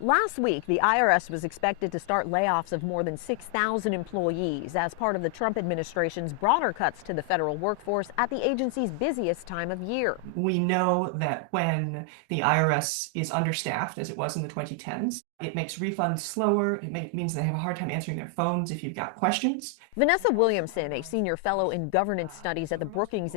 Last week, the IRS was expected to start layoffs of more than 6,000 employees as part of the Trump administration's broader cuts to the federal workforce at the agency's busiest time of year. We know that when the IRS is understaffed, as it was in the 2010s, it makes refunds slower. Means they have a hard time answering their phones if you've got questions. Vanessa Williamson, a senior fellow in governance studies at the Brookings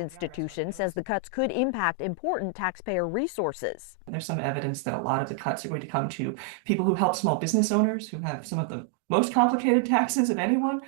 Institution, says the cuts could impact important taxpayer resources. There's some evidence that a lot of the cuts are going to come to people who help small business owners who have some of the most complicated taxes of anyone.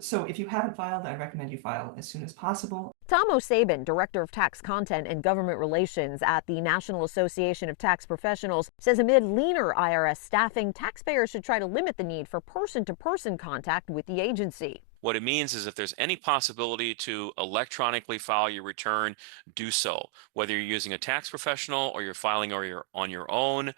So if you haven't filed, I recommend you file as soon as possible. Tom O'Sabin, Director of Tax Content and Government Relations at the National Association of Tax Professionals, says amid leaner IRS staffing, taxpayers should try to limit the need for person-to-person contact with the agency. What it means is if there's any possibility to electronically file your return, do so. Whether you're using a tax professional or you're filing or you're on your own,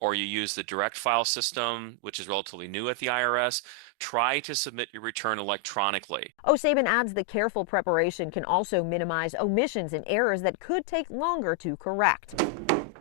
or you use the direct file system, which is relatively new at the IRS, try to submit your return electronically. O'Sabin adds that careful preparation can also minimize omissions and errors that could take longer to correct.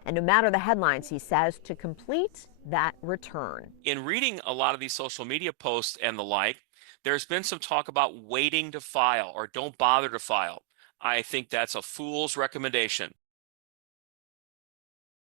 And no matter the headlines, he says, to complete that return. In reading a lot of these social media posts and the like, there's been some talk about waiting to file or don't bother to file. I think that's a fool's recommendation.